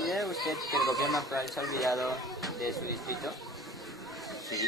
¿Considera usted que el gobierno actual se ha olvidado de su distrito? Sí.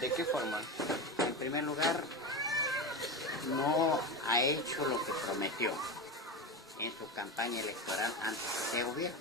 ¿De qué forma? En primer lugar, no ha hecho lo que prometió en su campaña electoral antes de ser gobierno.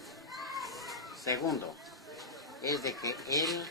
Segundo, es de que él,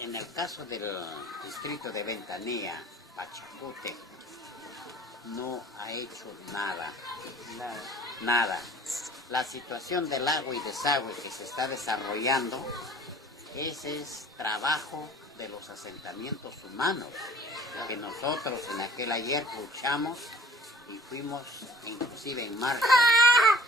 en el caso del distrito de Ventanilla, Pachacute, no ha hecho nada. Nada. La situación del agua y desagüe que se está desarrollando, ese es trabajo de los asentamientos humanos, que nosotros en aquel ayer luchamos y fuimos inclusive en marcha,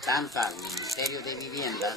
tanto al Ministerio de Vivienda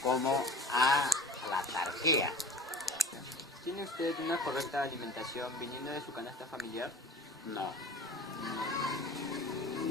como a la Tarjea. ¿Tiene usted una correcta alimentación viniendo de su canasta familiar? No.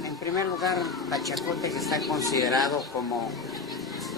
En primer lugar, Pachacute está considerado como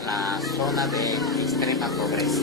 la zona de extrema pobreza.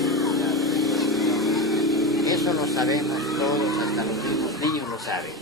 Eso lo sabemos todos, hasta los mismos niños lo saben.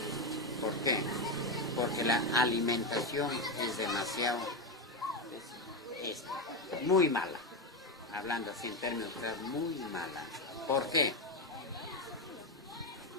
¿Por qué? Porque la alimentación es demasiado, es muy mala. Hablando así en términos claros, muy mala. ¿Por qué?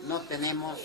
No tenemos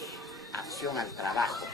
acción al trabajo,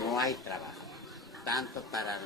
no hay trabajo, tanto para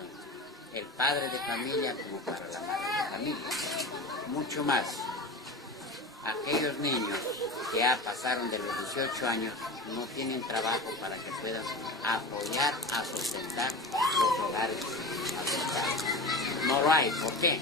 el padre de familia como para la madre de familia. Mucho más, aquellos niños que ya pasaron de los 18 años no tienen trabajo para que puedan apoyar a sustentar los hogares afectados. No lo hay, ¿por qué?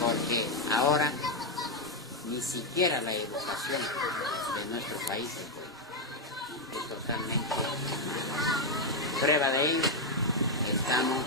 Porque ahora ni siquiera la educación de nuestro país es buena. Es totalmente prueba de ello. Estamos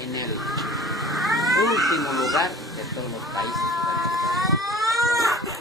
en el último lugar de todos los países sudamericanos.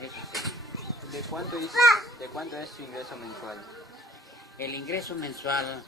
Eso sí. ¿De cuánto es su ingreso mensual? El ingreso mensual,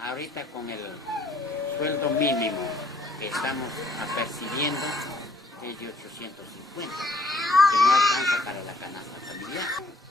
ahorita con el sueldo mínimo que estamos apercibiendo, es de 850, que no alcanza para la canasta familiar.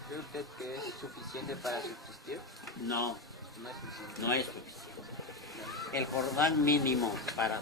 ¿Cree usted que es suficiente para subsistir? No, No es suficiente. no es suficiente. El Jordán mínimo para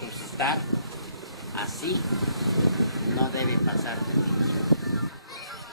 subsistar, así no debe pasar de eso.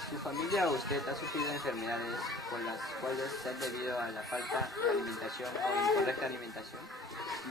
¿Su familia o usted ha sufrido enfermedades con las cuales se han debido a la falta de alimentación o incorrecta alimentación?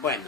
Bueno,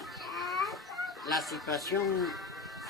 la situación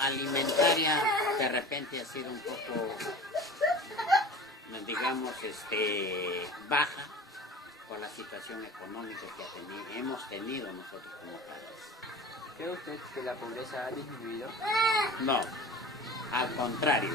alimentaria de repente ha sido un poco, digamos, baja por la situación económica que hemos tenido nosotros como padres. ¿Cree usted que la pobreza ha disminuido? No, al contrario.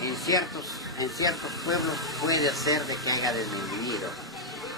En ciertos pueblos puede ser de que haya disminuido,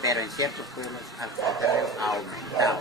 pero en ciertos pueblos al contrario ha aumentado.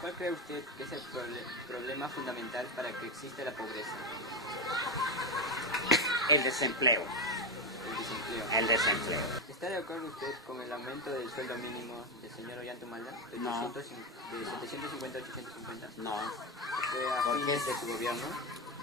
¿Cuál cree usted que es el problema fundamental para que exista la pobreza? El desempleo. El desempleo. El desempleo. ¿Está de acuerdo usted con el aumento del sueldo mínimo del señor Ollantumala? No. De 750 a 850. No, ¿Fue a porque fines de su gobierno?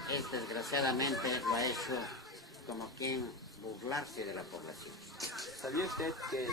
él desgraciadamente lo ha hecho como quien burlarse de la población. ¿Sabía usted que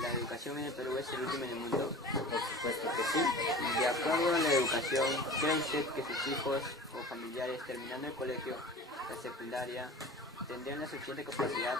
la educación en el Perú es el último en el mundo? Por supuesto que sí. De acuerdo a la educación, ¿cree usted que sus hijos o familiares terminando el colegio, la secundaria, tendrían la suficiente capacidad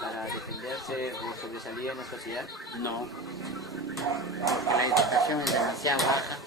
para defenderse o sobresalir en la sociedad? No, porque la educación es demasiado baja.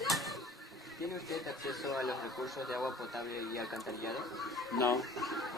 ¿Tiene usted acceso a los recursos de agua potable y alcantarillado? No, ¿No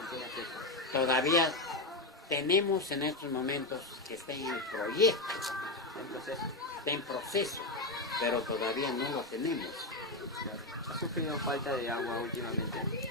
tiene acceso? todavía tenemos en estos momentos que está en el proyecto, ¿En proceso? está en proceso, pero todavía no lo tenemos. ¿Ha sufrido falta de agua últimamente?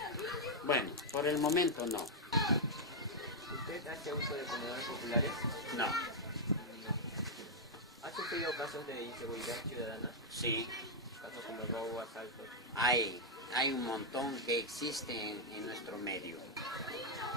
Bueno, por el momento no. ¿Usted hace uso de comedores populares? No. ¿Ha sufrido casos de inseguridad ciudadana? Sí, Casos como robo, asaltos. hay un montón que existe en nuestro medio.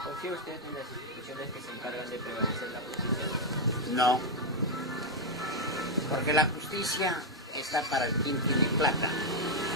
¿Confía usted en las instituciones que se encargan de prevalecer la justicia? No, porque la justicia está para el quien tiene plata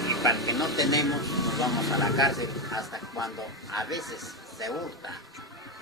y para el que no tenemos nos vamos a la cárcel hasta cuando a veces se hurta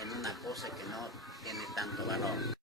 en una cosa que no tiene tanto valor.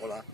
Hola.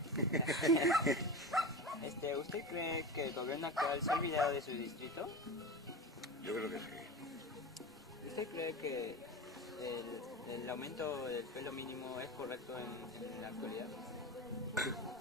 ¿Usted cree que el gobierno actual se ha olvidado de su distrito? Yo creo que sí. ¿Usted cree que el aumento del sueldo mínimo es correcto en la actualidad?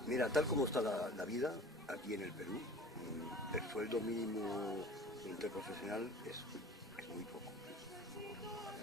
Mira, tal como está la vida aquí en el Perú, el sueldo mínimo interprofesional es muy poco.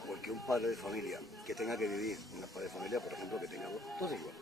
Porque un padre de familia que tenga que vivir, una padre de familia, por ejemplo, que tenga dos igual,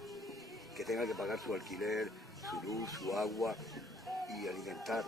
que tenga que pagar su alquiler, su luz, su agua y alimentar,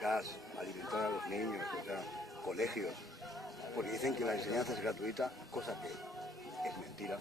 gas, alimentar a los niños, o sea, colegios, porque dicen que la enseñanza es gratuita, cosa que es mentira.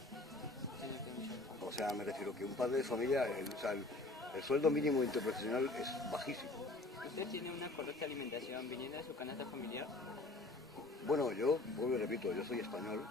O sea, me refiero que un padre de familia, el sueldo mínimo interprofesional es bajísimo. ¿Usted tiene una correcta alimentación viniendo de su canasta familiar? Bueno, yo, vuelvo y repito, yo soy español.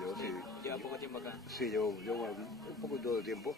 Yo sí, ¿Lleva poco tiempo acá? Sí, yo un poco todo el tiempo.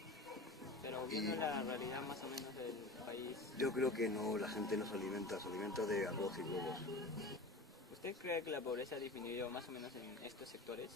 Pero viendo la realidad más o menos del país... Yo creo que no, la gente no se alimenta de arroz y huevos. ¿Usted cree que la pobreza ha disminuido más o menos en estos sectores?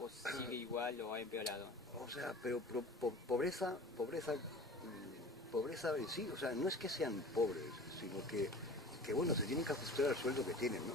¿O sigue igual o ha empeorado? O sea, pero pobreza en sí, o sea, no es que sean pobres, sino que bueno, se tienen que ajustar al sueldo que tienen, ¿no?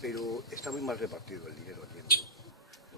Pero está muy mal repartido el dinero aquí, ¿no?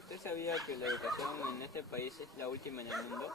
¿Usted sabía que la educación en este país es la última en el mundo?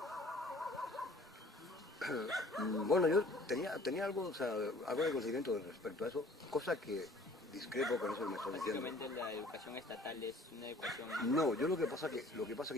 Bueno, yo tenía algo, o sea, algo de conocimiento respecto a eso, cosa que discrepo con eso que me estás diciendo. Básicamente la educación estatal es una educación... No, yo lo que pasa que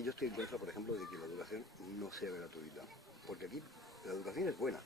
yo estoy en contra, por ejemplo, de que la educación no sea gratuita, porque aquí la educación es buena.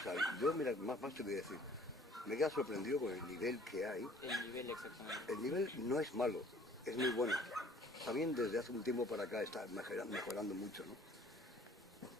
O sea, yo, mira, más te voy a decir, me queda sorprendido con el nivel que hay. El nivel exactamente. El nivel no es malo, es muy bueno. También desde hace un tiempo para acá está mejorando mucho, ¿no?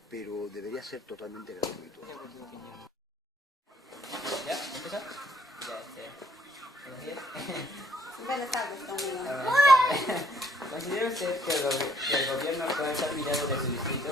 Pero debería ser totalmente gratuito. ¿Ya? ¿Empezó? Ya, buenos días. Buenas tardes, conmigo. ¿Considera usted que el gobierno actual se ha olvidado de su distrito?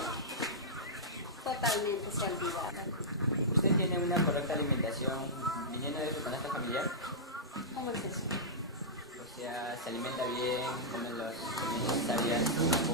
Totalmente se olvida. ¿Usted tiene una correcta alimentación viniendo de su canasta familiar? ¿Cómo es eso? O sea, ¿se alimenta bien, come las comidas necesarias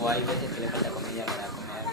o hay veces que le falta comida para comer?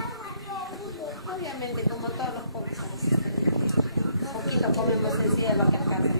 Obviamente, como todos los pobres a veces un poquito comemos sencilla de lo que alcanza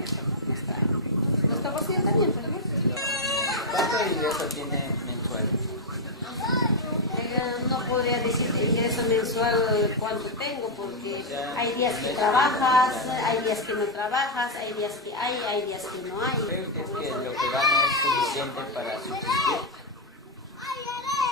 nuestra porción también, pues, ¿no? ¿Cuánto ingreso tiene mensual? No podría decirte ingreso mensual cuánto tengo, porque hay días que trabajas, hay días que no trabajas, hay días que hay días que no hay. ¿Cree usted que lo que gana es suficiente para subsistir?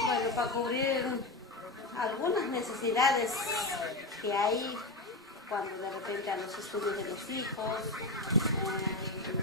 Bueno, para cubrir algunas necesidades que hay cuando de repente a los estudios de los hijos,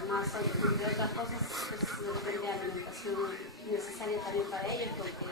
más entre otras cosas, pues de repente alimentación necesaria también para ellos, porque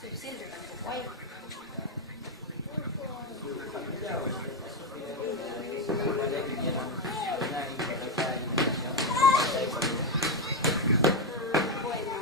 suficiente tampoco hay. ¿Su familia o usted ha sufrido de la cual vivieron una incorrecta alimentación o falta de comida? Bueno,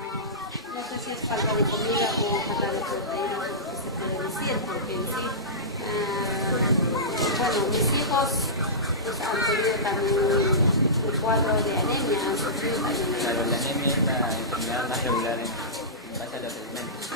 no sé si es falta de comida o falta de proteína, lo que se puede decir, porque en sí, bueno, mis hijos pues, han tenido también un cuadro de anemia, han sufrido también. Claro, la anemia es la enfermedad más regular en base a los alimentos.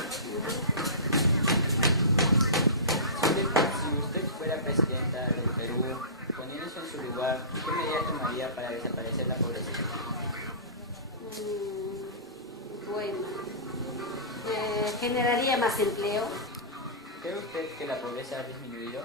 Si usted fuera presidenta del Perú, poniéndose en su lugar, ¿qué medidas tomaría para desaparecer la pobreza? Bueno, generaría más empleo. ¿Cree usted que la pobreza ha disminuido?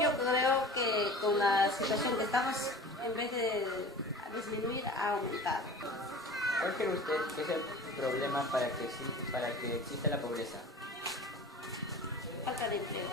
Yo creo que con la situación que estamos, en vez de disminuir, ha aumentado. ¿Cuál cree usted que es el problema para que exista la pobreza? Falta de empleo.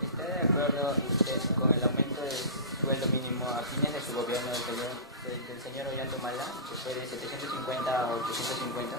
¿Está de acuerdo usted con el aumento del sueldo mínimo a fines de su gobierno del señor Ollanta-Humala, que fue de 750 a 850?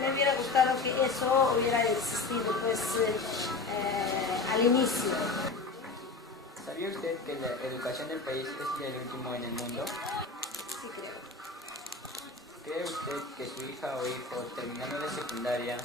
Me hubiera gustado que eso hubiera existido pues al inicio. ¿Sabía usted que la educación del país es el último en el mundo? Sí, creo. ¿Cree usted que su hija o hijo, terminando de secundaria,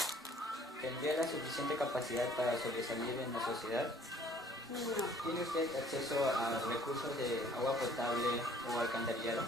tendría la suficiente capacidad para sobresalir en la sociedad? No. ¿Tiene usted acceso a recursos de agua potable o alcantarillado?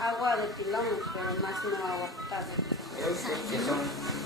Agua de pilón, pero más no agua potable. ¿Cree usted que son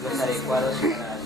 los adecuados para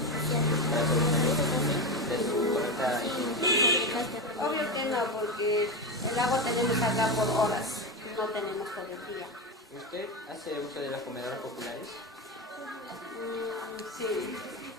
sobresalir de su correcta higiene? Obvio que no, porque el agua tenemos acá por horas, no tenemos todo el día. ¿Usted hace uso de los comedores populares? Sí.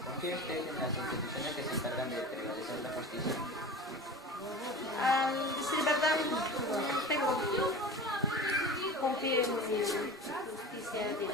¿Confía usted en las instituciones que se encargan de prevalecer la justicia? Sí, verdad, tengo confío en mi justicia divina,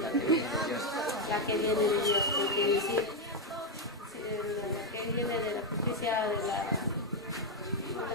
La que viene de Dios. la que viene de Dios, porque sí, la que viene de la justicia del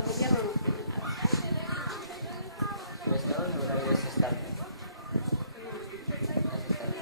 gobierno no tiene nada. El estado laboral es estable. Es estable.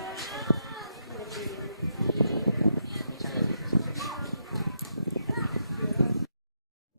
Muchas gracias.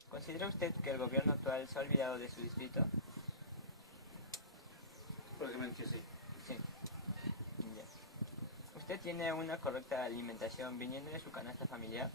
¿Considera usted que el gobierno actual se ha olvidado de su distrito? Prácticamente sí. Sí. Ya. ¿Usted tiene una correcta alimentación viniendo de su canasta familiar?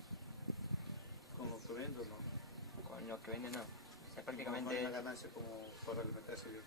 Con lo que vendo, no. Con lo que vende no. O sea, No prácticamente... hay una ganancia como para alimentarse yo.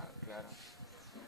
Ah, claro.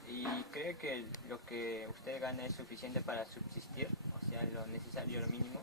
¿Y cree que lo que usted gana es suficiente para subsistir? O sea, lo necesario, lo mínimo.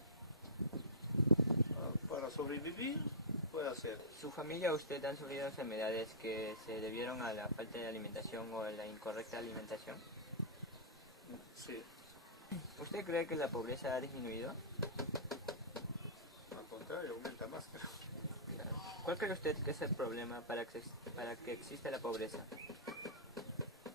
Para sobrevivir, puede ser. ¿Su familia o usted han sufrido enfermedades que se debieron a la falta de alimentación o a la incorrecta alimentación? Sí, ¿Usted cree que la pobreza ha disminuido? al contrario, aumenta más. ¿Cuál cree usted que es el problema para que exista la pobreza?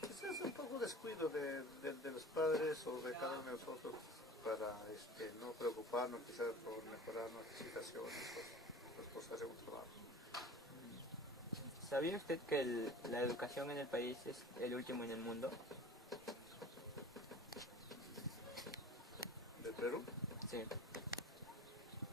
Quizás un poco descuido de los padres o de cada uno de nosotros para no preocuparnos quizás por mejorar nuestra situación, por hacer un trabajo. ¿Sabía usted que la educación en el país es el último en el mundo? ¿De Perú? Sí.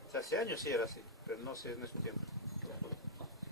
O sea, hace años sí era así, pero no sé en ese tiempo.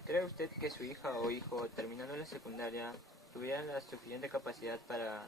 ¿Cree usted que su hija o hijo, terminando la secundaria, tuvieran la suficiente capacidad para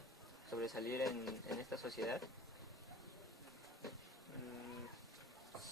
sobresalir en esta sociedad?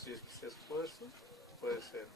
Si es que se esfuerza, puede ser,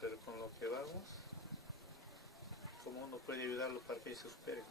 pero con lo que vamos, ¿cómo uno puede ayudarlos para que se superen?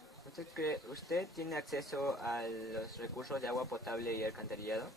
¿Usted tiene acceso a los recursos de agua potable y alcantarillado?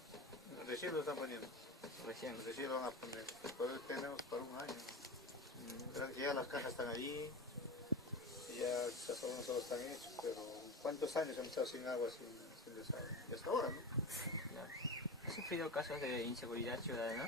Recién lo están poniendo, Recién. recién lo van a poner, todavía tenemos para un año. Creo que ya las cajas están allí, y ya quizás solo están hechos, pero ¿cuántos años hemos estado sin agua, sin desagüe? Y hasta ahora, ¿no? ¿Ha sufrido casos de inseguridad ciudadana?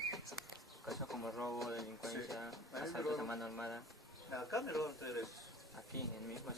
Casos como robo, delincuencia, Sí. asaltos a mano armada. Acá me roban 3 veces, Aquí, en el mismo...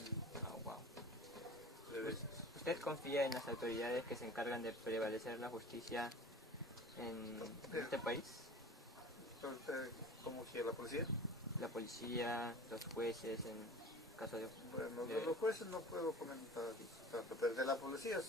Oh, wow. 3 veces. ¿Usted confía en las autoridades que se encargan de prevalecer la justicia en este país? Entonces, ¿cómo que la policía? La policía, los jueces, en caso de... Bueno, de los jueces no puedo comentar tanto, pero de la policía es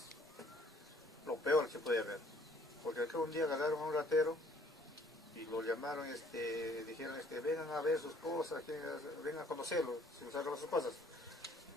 lo peor que puede haber. Porque acá un día agarraron a un ratero y lo llamaron, dijeron, vengan a ver sus cosas, vengan a conocerlo, si nos sacan sus cosas.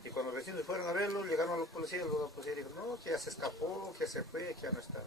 Y cuando los vecinos fueron a verlo, llegaron a la policía dijo, no, que ya se escapó, que se fue, que ya no está.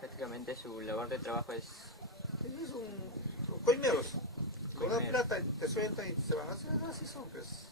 Prácticamente su labor de trabajo es... Es un coimeros. Con la plata te sueltan y se van a hacer, así son, pues.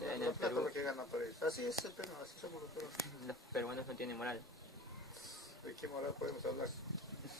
En La el plata Perú, lo que ganan para ellos. Así es el Perú, así somos los peruanos. los peruanos no tienen moral. ¿De qué moral podemos hablar?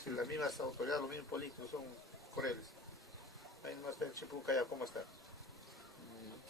Si las mismas autoridades, los mismos políticos son crueles. Ahí nomás está en Chipucaya, ¿cómo está?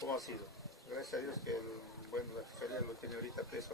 ¿Cómo ha sido? Gracias a Dios que la fiscalía lo tiene ahorita preso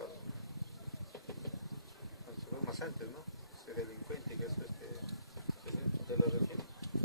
se fue más antes, ¿no? Ese delincuente que es de la región.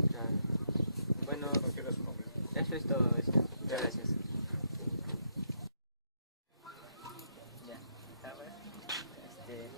Claro. Bueno, No quiero su nombre. eso es todo. Muchas gracias. Ya. A ver.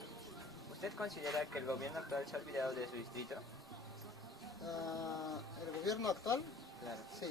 ¿Usted considera que el gobierno actual se ha olvidado de su distrito? ¿El gobierno actual? Claro. Sí.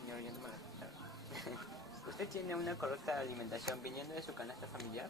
Señor Yantumala, claro. ¿Usted tiene una correcta alimentación viniendo de su canasta familiar?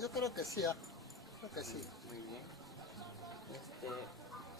Yo creo que sí, creo que sí. Muy bien.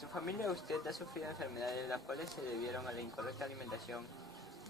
¿Su familia o usted ha sufrido enfermedades las cuales se debieron a la incorrecta alimentación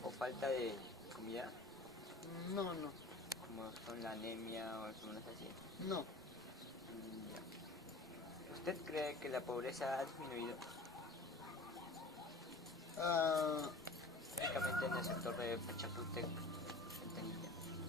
o falta de comida? No, Como son la anemia o enfermedades así. no. Ya. ¿Usted cree que la pobreza ha disminuido? Ah, Específicamente en el sector de Pachacútec, Centenilla.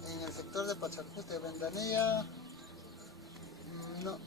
En el sector de Pachacute, Ventanilla, no.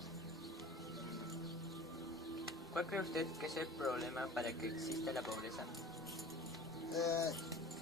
¿Cuál cree usted que es el problema para que exista la pobreza?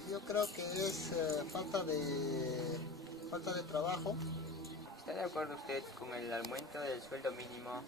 Yo creo que es falta de trabajo. ¿Está de acuerdo usted con el aumento del sueldo mínimo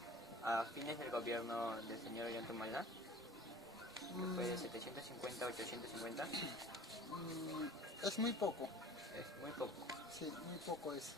a fines del gobierno del señor Ollanta, que fue de 750 a 850? Es muy poco, Es muy poco. sí, muy poco es.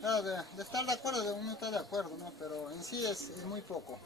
Claro, de estar de acuerdo, uno está de acuerdo, ¿no? Pero en sí es muy poco.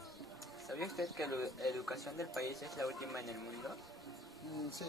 ¿Sabía usted que la educación del país es la última en el mundo? Sí,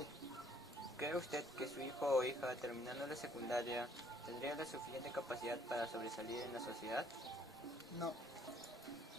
¿Cree usted que su hijo o hija, terminando la secundaria, tendría la suficiente capacidad para sobresalir en la sociedad? no.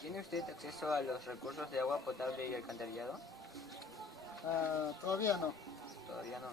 ¿Tiene usted acceso a los recursos de agua potable y alcantarillado? Todavía no. Todavía no.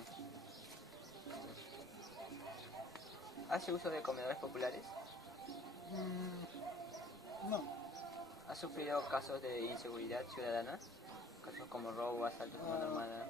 ¿Hace uso de comedores populares? No. ¿Ha sufrido casos de inseguridad ciudadana? Casos como robo, asaltos a mano armada.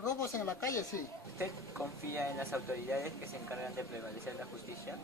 Robos en la calle, sí. ¿Usted confía en las autoridades que se encargan de prevalecer la justicia,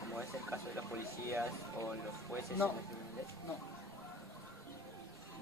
como es el caso de los policías o los jueces No. en los tribunales? No.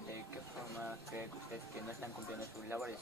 ¿De qué forma cree usted que no están cumpliendo sus labores?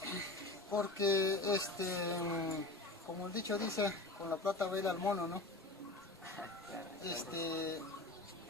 Porque, como el dicho dice, con la plata baila el mono, ¿no? Claro.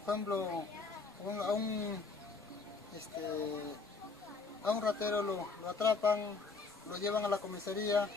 Por ejemplo, a un ratero lo atrapan, lo llevan a la comisaría,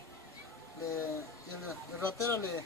el ratero le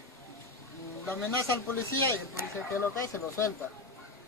amenaza al policía y el policía, ¿qué es lo que hace? Lo suelta.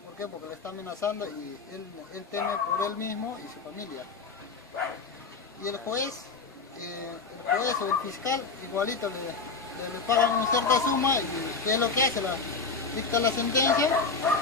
¿Por qué? Porque le está amenazando y él teme por él mismo y su familia. Y el juez o el fiscal igualito le pagan una cierta suma y ¿qué es lo que hace? Dicta la sentencia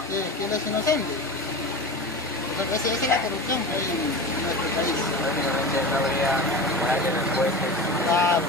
que él es inocente. O sea, esa es la corrupción que hay en nuestro país. Prácticamente no habría moral de los jueces. Claro,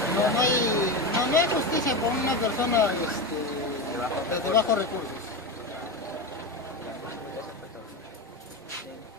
no hay justicia por una persona de bajos recursos.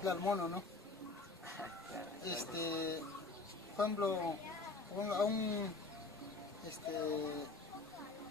Claro, el mono, ¿no? Por ejemplo,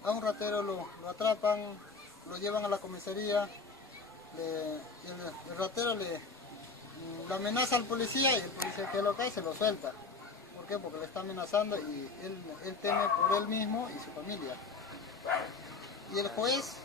a un ratero lo atrapan, lo llevan a la comisaría, el ratero le amenaza al policía y el policía, ¿qué es lo que hace? Lo suelta. ¿Por qué? Porque le está amenazando y él teme por él mismo y su familia. Y el juez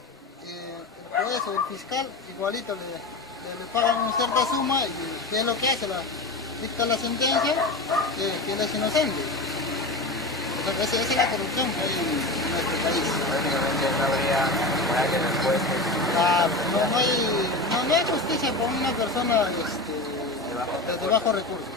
o el fiscal igualito le pagan una cierta suma y ¿qué es lo que hace? Dicta la sentencia que él es inocente. O sea, esa es la corrupción que hay en nuestro país. Prácticamente no habría moral de los jueces. Claro, no hay justicia por una persona de bajos recursos.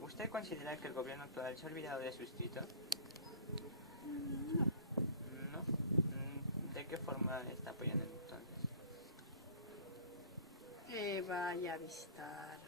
¿Usted considera que el gobierno actual se ha olvidado de su distrito? No. ¿De qué forma está apoyando entonces? Vaya a visitar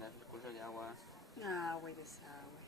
Los recursos de agua. agua y desagüe.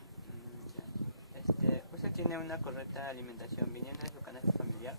Ya. ¿Usted tiene una correcta alimentación viniendo de su canasta familiar?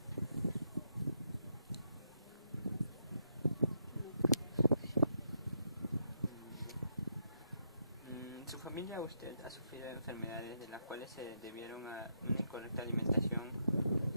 ¿Su familia usted ha sufrido enfermedades de las cuales se debieron a una incorrecta alimentación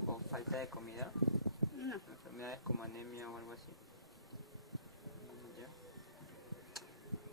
o falta de comida? No. ¿Enfermedades como anemia o algo así? ¿Ya?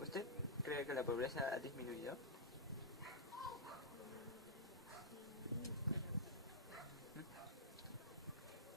¿Usted cree que la pobreza ha disminuido?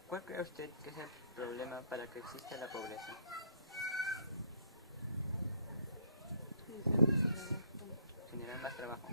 ¿Cuál cree usted que es el problema para que exista la pobreza? Generar más trabajo.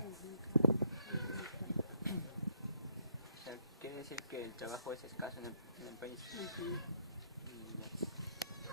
O sea, quiere decir que el trabajo es escaso en el país.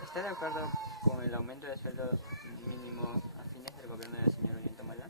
¿Está de acuerdo con el aumento del sueldo mínimo a fines del gobierno del señor Ollanta,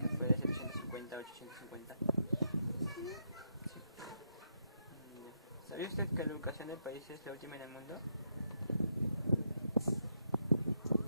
que fue de 750 a 850? Sí. ¿Sabía usted que la educación del país es la última en el mundo?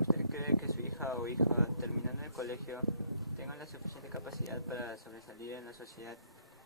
¿Usted cree que su hija o hijo, terminando el colegio, tengan la suficiente capacidad para sobresalir en la sociedad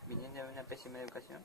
viniendo de una pésima educación?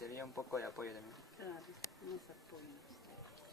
necesitaría un poco de apoyo también. Claro, nos apoyan.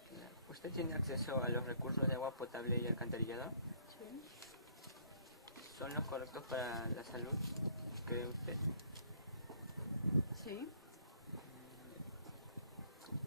Claro. ¿Usted tiene acceso a los recursos de agua potable y alcantarillado? Sí. ¿Son los correctos para la salud, cree usted? Sí.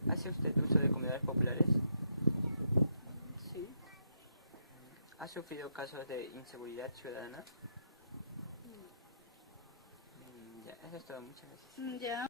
¿Hace usted uso de comedores populares? Sí. ¿Ha sufrido casos de inseguridad ciudadana? Ya, eso es todo, muchas gracias. Ya.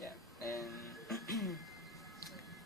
Ya.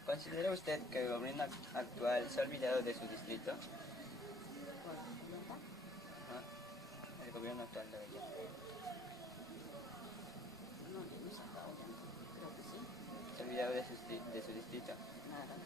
¿Considera usted que el gobierno actual se ha olvidado de su distrito? Ajá. El gobierno actual de ella. ¿Se ha olvidado de su distrito?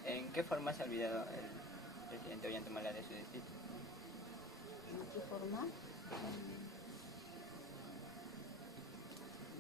¿En qué forma se ha olvidado el presidente Ollantumala de su distrito? ¿En qué forma?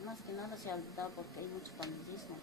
Más que nada se ha olvidado porque hay mucho pandillismo.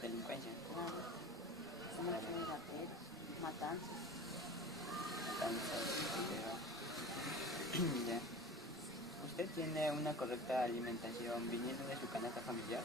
Delincuencia. Claro. Son muchos rateros, matanzas. Ya. ¿Usted tiene una correcta alimentación viniendo de su canasta familiar?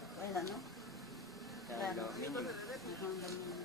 Se pueda, ¿no? Claro, lo mínimo. Ajá, lo mínimo.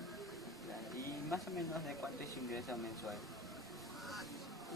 Claro. ¿Y más o menos de cuánto es su ingreso mensual?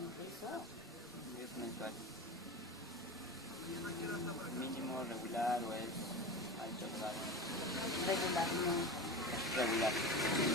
Ingreso, Ingreso mensual. ¿Mínimo, regular o es alto, raro? regular, no. Regular.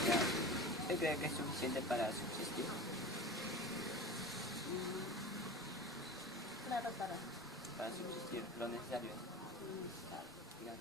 Ya. ¿Usted cree que es suficiente para subsistir? Claro, Para subsistir, lo necesario. mm, Claro.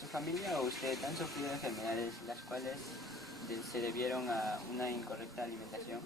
¿Su familia o usted han sufrido enfermedades las cuales se debieron a una incorrecta alimentación?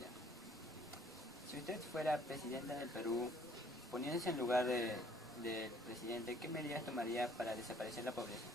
Ya. Si usted fuera presidenta del Perú, poniéndose en lugar del presidente, ¿qué medidas tomaría para desaparecer la pobreza?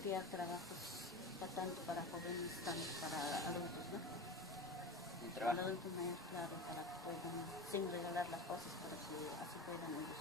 crear trabajos, tanto para jóvenes, tanto para adultos, ¿no? El Para trabajo. adultos mayores, claro, para que puedan, sin regalar las cosas, para que así puedan ellos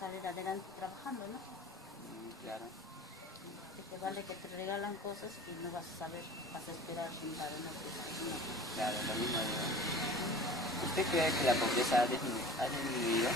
salir adelante trabajando, ¿no? Claro. Que te vale que te regalan cosas y no vas a saber, vas a esperar sin dar una cosa. Claro, lo mismo digo. ¿Usted cree que la pobreza ha disminuido?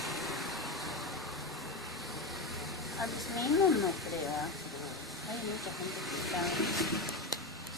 A disminuir no creo, ¿ah? Pero hay mucha gente que está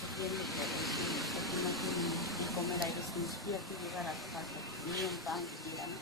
sufriendo porque no tienen que comer a ellos, ni siquiera que llegar a su casa, ni un pan siquiera, ¿no?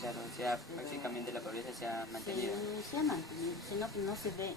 Claro, o sea, prácticamente la pobreza se ha mantenido. Se ha mantenido, sino que no se ve.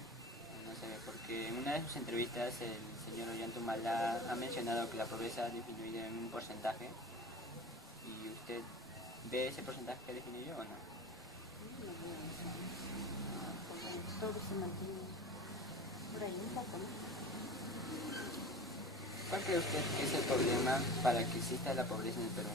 No sé, porque en una de sus entrevistas el señor Ollantumala ha mencionado que la pobreza ha disminuido en un porcentaje. ¿Y usted ve ese porcentaje que ha disminuido o no? No veo eso. Porque todo se mantiene por ahí un poco, ¿no? ¿Cuál cree usted que es el problema para que exista la pobreza en el Perú?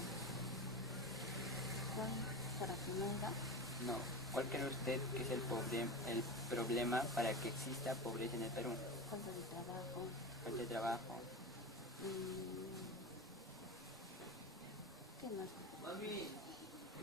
¿Cuál? Para que no haya. No. ¿Cuál cree usted que es el problema para que exista pobreza en el Perú? Falta de trabajo. Falta de trabajo. ¿Qué más?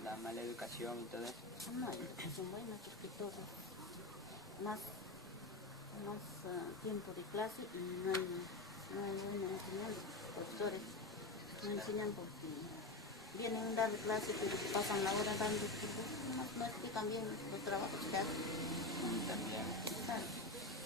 La mala educación y todo eso. No hay educación buena porque todo más tiempo de clase y no hay buena enseñanza. Profesores no enseñan porque vienen a dar clase pero pasan la hora dando no explican bien los trabajos que hacen. También.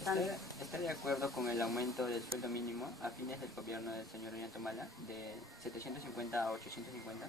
Claro. ¿Está de acuerdo con el aumento del sueldo mínimo a fines del gobierno del señor Ollantumala de 750 a 850?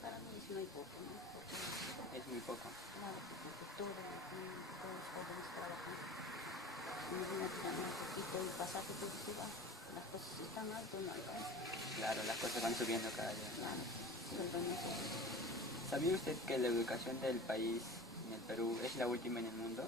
Para mí es muy poco, ¿no? Porque, Es muy poco. claro, porque todos los jóvenes trabajan. Imagínate ganar un poquito y pasar que todo se va. Las cosas están altas, no alcanzan. Claro, las cosas van subiendo cada día. Claro, sueldo no se ve. ¿Sabía usted que la educación del país, en el Perú, es la última en el mundo?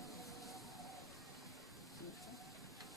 Sí, sí.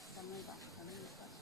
Está muy bajo, también me pasa.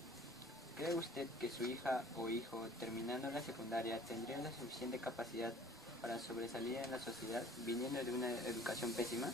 ¿Cree usted que su hija o hijo, terminando la secundaria, tendrían la suficiente capacidad para sobresalir en la sociedad viniendo de una educación pésima?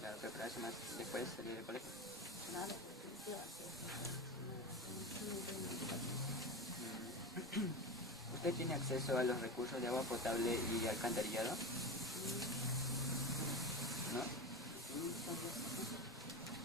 Claro, prepararse más después de salir del colegio. Claro, ¿qué va a hacer? ¿Usted tiene acceso a los recursos de agua potable y alcantarillado? ¿No?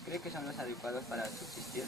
¿Cree que son los adecuados para subsistir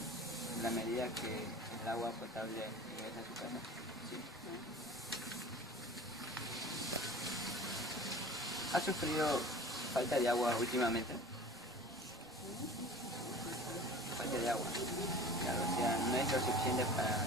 en la medida que el agua potable ingresa a su casa. ¿Sí? ¿Ha sufrido falta de agua últimamente? Falta de agua. Claro, o sea, no es lo suficiente para...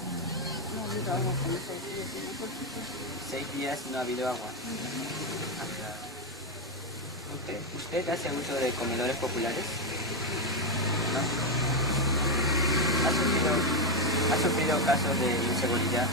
No ha habido agua con 6 días, ¿no? Porque 6 días no ha habido agua. Ah, claro. ¿Usted hace uso de comedores populares? ¿No? ¿Ha sufrido casos de inseguridad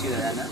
ciudadana?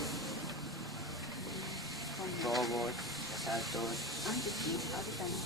Robos, asaltos. antes sí, ahorita no.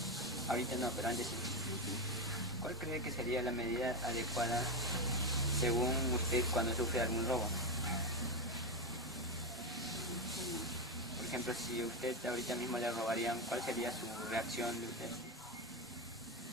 Ahorita no, pero antes sí. ¿Cuál cree que sería la medida adecuada según usted cuando sufre algún robo? Por ejemplo, si usted ahorita mismo le robarían, ¿cuál sería su reacción de usted?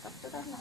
Capturarla.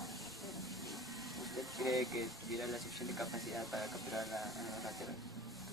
¿Usted cree que tuviera la suficiente capacidad para capturar a los rateros?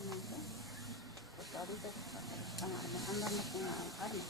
No sé. Porque ahorita están andando con armas.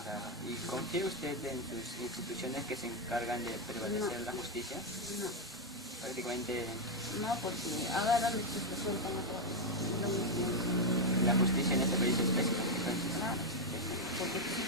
Claro. ¿Y confía usted en sus instituciones que se encargan de prevalecer la justicia? No. Prácticamente No, porque agarran y se sueltan otra vez. Lo mismo. la justicia en este país es pésima. Claro. Porque si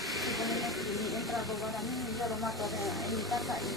entra a robar a mí, yo lo mato en mi casa y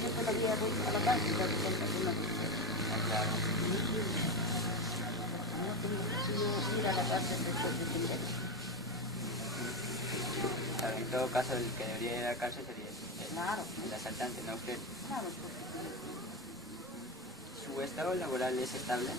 yo todavía voy a la casa y de repente uno dice, Claro. no tengo que yo ir a la cárcel después de defender. Claro, en todo caso el que debería ir a la cárcel sería Claro. el asaltante, no usted. Claro, porque ¿Su estado laboral es estable?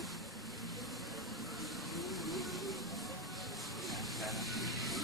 Claro.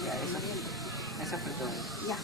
Ya, eso fue todo. ya.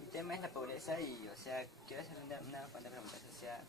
Mi tema es la pobreza y, o sea, quiero hacer una cuantas preguntas. O sea,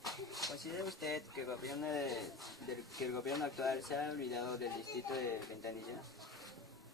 ¿considera usted que el gobierno actual se ha olvidado del distrito de Ventanilla?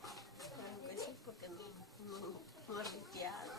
Claro que sí, porque no ha limpiado.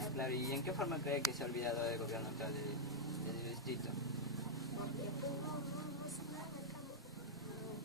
Ah, claro, ¿y en qué forma cree que se ha olvidado del gobierno actual del distrito? Porque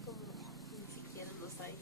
como ni siquiera nos hay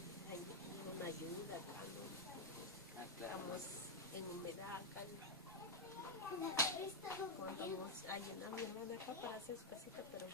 una ayuda acá, ¿no? Ah, claro. Estamos en humedad acá. Cuando vamos a llenar mi hermana acá para hacer su casita, pero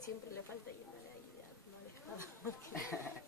siempre le falta llenar ahí, ya no ha dejado, porque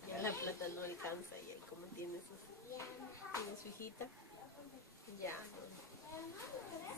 ya la plata no alcanza y ahí como tiene su hijita, ya no.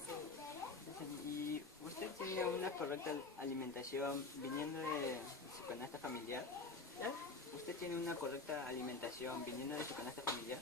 Sí. ¿Y usted tiene una correcta alimentación viniendo de su canasta familiar? ¿Ah? ¿Usted tiene una correcta alimentación viniendo de su canasta familiar?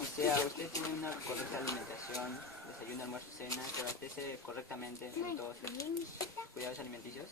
O sea, usted tiene una correcta alimentación, desayuno, almuerzo, cena, se abastece correctamente en todos sus cuidados alimenticios.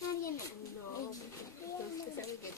No, usted sabe que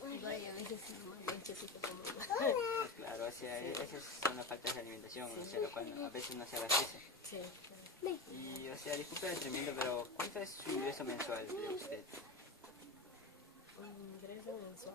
cuando hay a veces no necesito comer más. Ah, claro, o sea, esas son las faltas de alimentación, o sea, lo cual a veces no se abastece. Sí, Y, o sea, disculpe el atrevimiento, pero ¿cuánto es su ingreso mensual de usted? un ingreso mensual.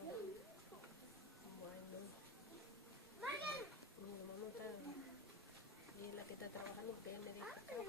Bueno, mi mamá está, y es la que está trabajando, porque ella me dijo acá, pero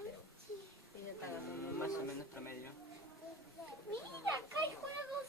ella está ganando Más o menos promedio. Mira, acá hay juegos.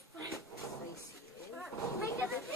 600.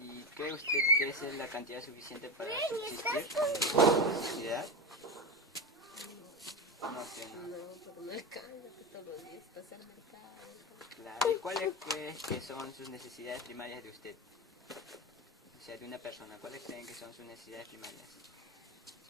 ¿Y cree usted que esa es la cantidad suficiente para subsistir en la sociedad? No sé, no. No, porque no alcanza, que todos los días está el mercado. Claro. ¿Y cuáles cree que son sus necesidades primarias de usted? O sea, de una persona, ¿cuáles creen que son sus necesidades primarias?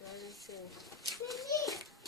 Yo a veces,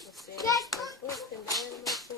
no sé, después tener más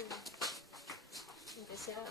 empecé a comer,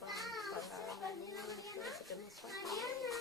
para pagar la luz, todo eso que nos falta.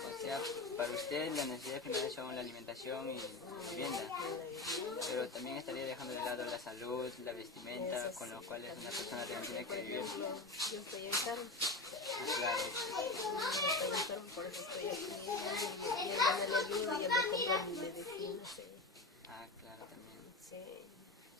O sea, para usted las necesidades primarias son la alimentación y vivienda, pero también estaría dejando de lado la salud, la vestimenta, con lo cual una persona también tiene que vivir. Yo estoy enferma, Claro. por eso estoy aquí. Mi hermana le ayuda y él me compra mi medicina. Sí. Ah, claro, también. Sí.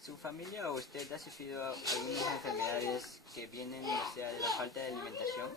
¿Su familia o usted ha sufrido algunas enfermedades que vienen, o sea, de la falta de alimentación?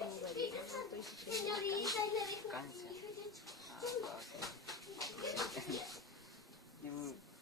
Estoy sufriendo Cáncer. Ah, wow, sí.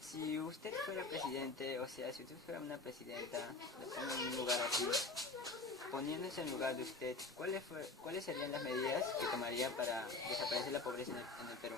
Si usted fuera presidente, o sea, si usted fuera una presidenta, le pongo en un lugar así, poniéndose en lugar de usted, ¿cuáles serían las medidas que tomaría para desaparecer la pobreza en el Perú?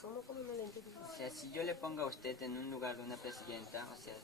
¿Cómo no lo entiendo? O sea, si yo le pongo a usted en un lugar de una presidenta, o sea,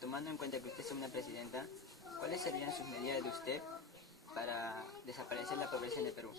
tomando en cuenta que usted es una presidenta, ¿cuáles serían sus medidas de usted para desaparecer la pobreza en el Perú?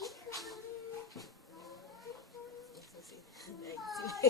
Eso sí, ahí sí,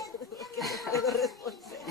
que no puedo responder.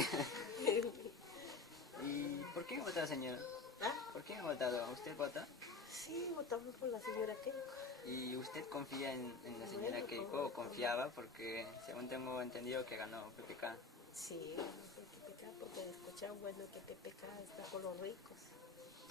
¿Y por qué vota, señora? ¿Ah? ¿Por qué ha votado? ¿Usted vota? Sí, votamos por la señora Keiko. ¿Y usted confía en la señora Keiko o confiaba? Porque según tengo entendido que ganó PPK. Sí, PPK, porque escuchaba bueno que PPK está con los ricos.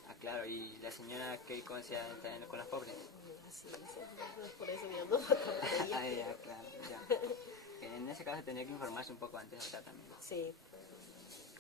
Ah, claro, y la señora Keiko está con los pobres. Así es, por eso yo no voto por ella. Ah, ya, claro, ya. En ese caso tendría que informarse un poco antes de votar también. Sí.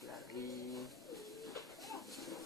Claro, y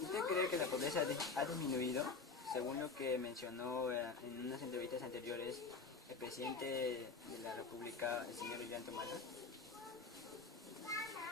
¿usted cree que la pobreza ha disminuido? Según lo que mencionó en unas entrevistas anteriores el presidente de la República, el señor Ollanta-Humala.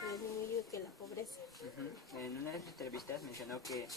Ha disminuido que la pobreza. En una de sus entrevistas mencionó que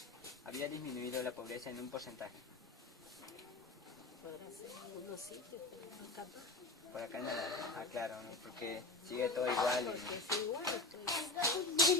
había disminuido la pobreza en un porcentaje. Podrá ser en algunos sitios, pero acá no. Por acá nada. Ah, claro, ¿no? Porque sigue todo igual. Porque es igual,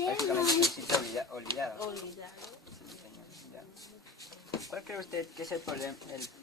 Prácticamente es un sitio olvidado. Olvidado. Sí, señor, ya. ¿Cuál cree usted que es el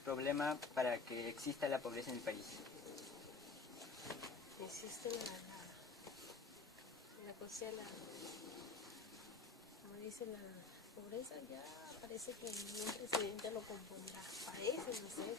problema para que exista la pobreza en el país? Existe la cosa, como dice la pobreza, ya parece que ningún presidente lo compondrá. Parece, no sé,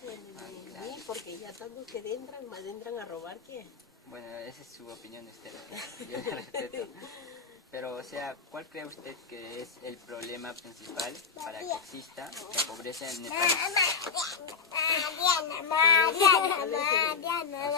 Claro. porque ya tantos que entran, más entran a robar que... Bueno, esa es su opinión, usted. Yo la respeto. Pero, o sea, ¿cuál cree usted que es el problema principal para que exista la pobreza en el país? O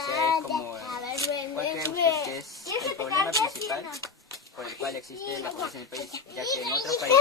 sea, es como, ¿cuál cree usted que es el problema principal por el cual existe la pobreza en el país? Ya que en otros países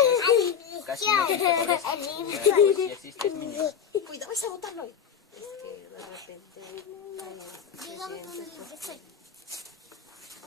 casi no existe pobreza. Pero si existe es mínima. Cuidado, vas a botarlo ahí. Es que de repente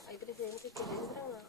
hay presidentes que entran a...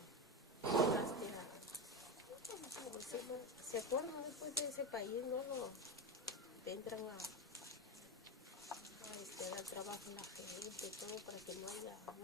¿Se acuerdan después de ese país, no? Entran a dar trabajo a la gente y todo para que no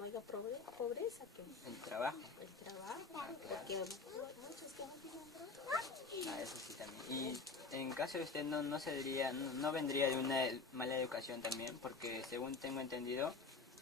haya pobreza. El trabajo. El trabajo, claro. porque muchos que no tienen trabajo. Eso sí también. Y en caso de usted no vendría de una mala educación también, porque según tengo entendido,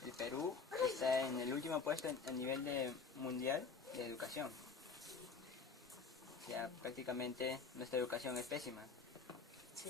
el Perú está en el último puesto a nivel mundial de educación. O sea, prácticamente nuestra educación es pésima. Sí,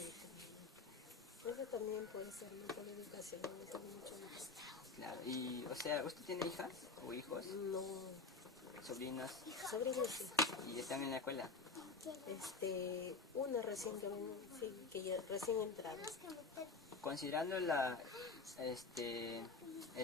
eso también puede ser mejor educación, eso mucho más. Claro, y, o sea, ¿usted tiene hijas o hijos? No. ¿Sobrinos? Sobrinos, sí. ¿Y están en la escuela? Una recién que ya recién entrada. Considerando el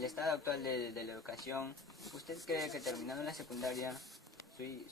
estado actual de la educación, ¿usted cree que terminando la secundaria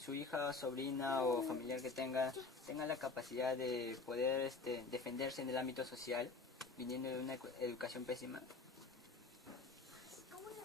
su hija, sobrina o familiar que tenga la capacidad de poder defenderse en el ámbito social viniendo de una educación pésima?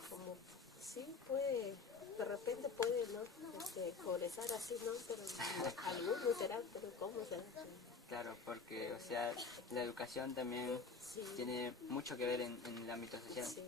Como sí puede, de repente puede, ¿no? Progresar así, ¿no? Pero algunos serán, pero ¿cómo será? Claro, porque, o sea, la educación también tiene mucho que ver en el ámbito social. Sí,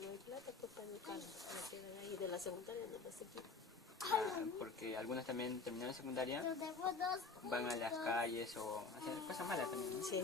no hay plata pues para educar, no quedan ahí de la secundaria no se quita. Porque algunos también terminando secundaria van a las calles o hacen cosas malas también, ¿no? Sí,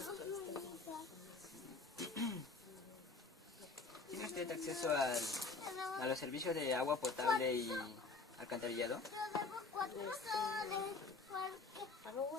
¿Tiene usted acceso a los servicios de agua potable y alcantarillado?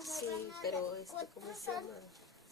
Sí, pero ¿cómo se llama?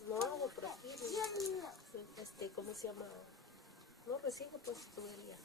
No hago por aquí, ¿cómo se llama? No recibo pues tubería.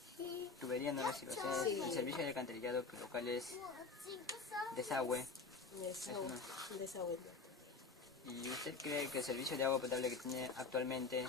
Tubería no recibe, o sea, Sí. el servicio de alcantarillado local es desagüe. Desagüe. ¿Y usted cree que el servicio de agua potable que tiene actualmente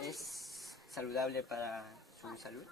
es saludable para su salud?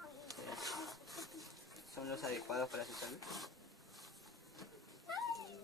¿Son los adecuados para su salud?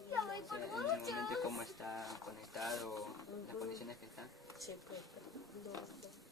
O sea, en el momento cómo está conectado, las condiciones que están. Sí, pues,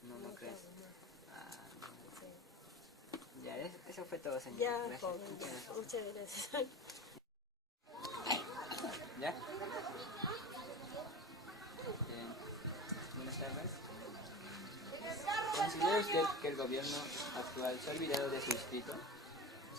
No crees. Ya, eso fue todo, señor. Ya, Gracias. joven, muchas gracias. ¿Ya? buenas tardes. ¿Considera usted que el gobierno actual se ha olvidado de su distrito?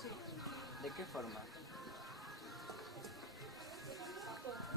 Sí. ¿De qué forma?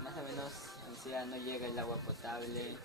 Más o menos, o sea, no llega el agua potable,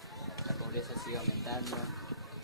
la pobreza sigue aumentando,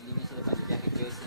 el índice de pandillaje crece.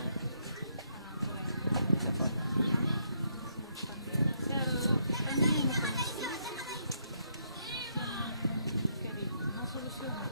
De esa forma. Claro, también no soluciona.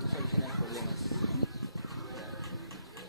No soluciona los problemas.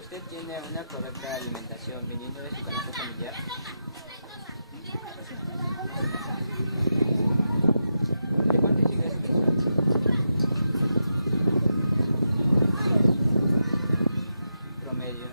¿Usted tiene una correcta alimentación viniendo de su canasta familiar? ¿De cuánto es su ingreso mensual? Promedio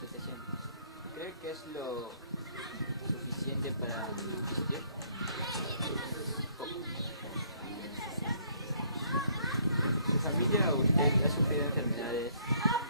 700. ¿Cree que es lo suficiente para subsistir? Poco. ¿Su familia o usted ha sufrido enfermedades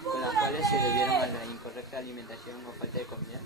con las cuales se debieron a la incorrecta alimentación o falta de comida?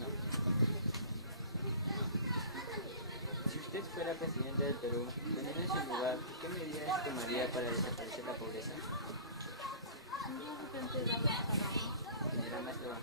No. Si usted fuera presidente del Perú, teniendo en su lugar, ¿qué medidas tomaría para desaparecer la pobreza? De repente darle trabajo. Generar más trabajo.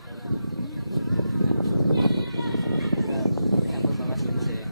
Esa forma más o menos de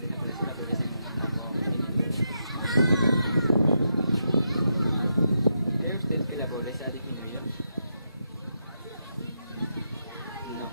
desaparecer la pobreza en un campo. ¿Cree usted que la pobreza ha disminuido? No,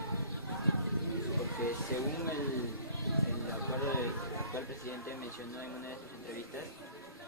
porque según el acuerdo del actual presidente mencionó en una de sus entrevistas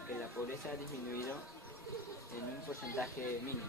que la pobreza ha disminuido en un porcentaje mínimo.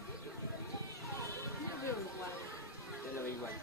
Yo veo igual. Usted lo ve igual.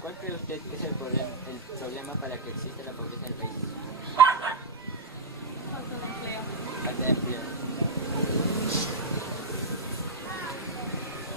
¿Cuál cree usted que es el problema para que exista la pobreza en el país? Falta de empleo. Falta de empleo.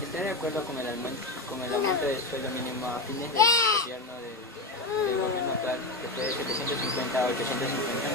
¿Está de acuerdo con el aumento del sueldo mínimo a fines del gobierno del gobierno actual, que fue de 750 a 850?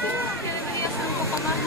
Que debería ser un poco más, ¿no?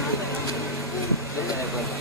Yo estoy de acuerdo.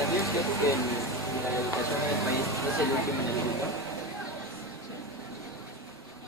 ¿Sabía usted que la educación en el país es el último en el mundo?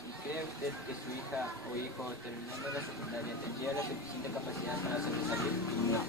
¿Y cree usted que su hija o hijo terminando la secundaria tendría la suficiente capacidad para sobresalir? No.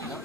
¿No?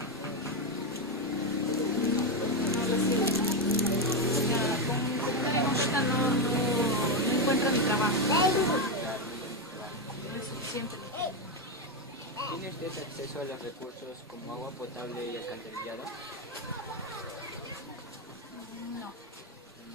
No recibe. O sea, con secundaria completa no encuentra ni trabajo. Claro, muy buen trabajo. No es suficiente. ¿Tiene usted acceso a los recursos como agua potable y alcantarillado? No.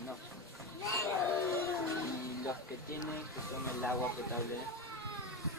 No. ¿Y los que tiene, que son el agua potable,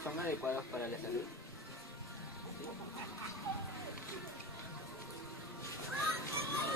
son adecuados para la salud? ¿Sí?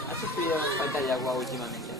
¿Ha sufrido falta de agua últimamente?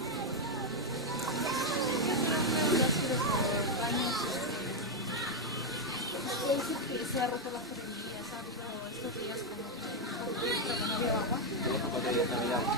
Que se ha roto la tubería, ha habido estos días como que no había agua. ¿Qué dejo 4 días no hay agua?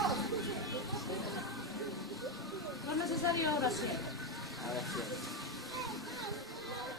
Lo necesario ahora sí. Ahora sí.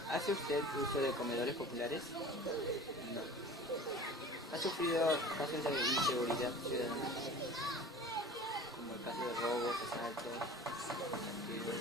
¿Hace usted uso de comedores populares? No. ¿Ha sufrido casos de inseguridad ciudadana? Como el caso de robos, asaltos, saqueos.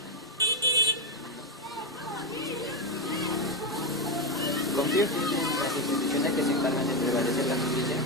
¿Confía usted en las instituciones que se encargan de prevalecer la justicia?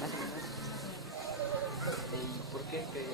Más o menos. ¿Y por qué cree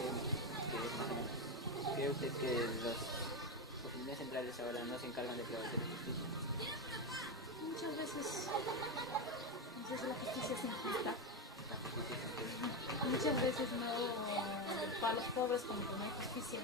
que es más o menos? ¿Cree usted que las oficinas centrales ahora no se encargan de prevalecer la justicia? Muchas veces la justicia es injusta. La justicia es injusta. Muchas veces no, para los pobres como que no hay justicia.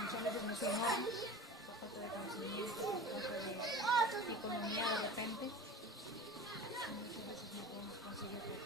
Muchas veces no se honran por falta de conocimiento, por falta de economía de repente. Y muchas veces no podemos conseguir lo que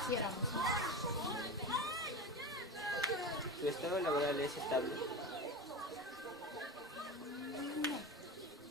quisiéramos, ¿no? ¿Su estado laboral es estable? No.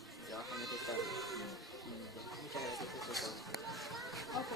Su trabajo no es estable. Muchas gracias, eso es todo. Ojo,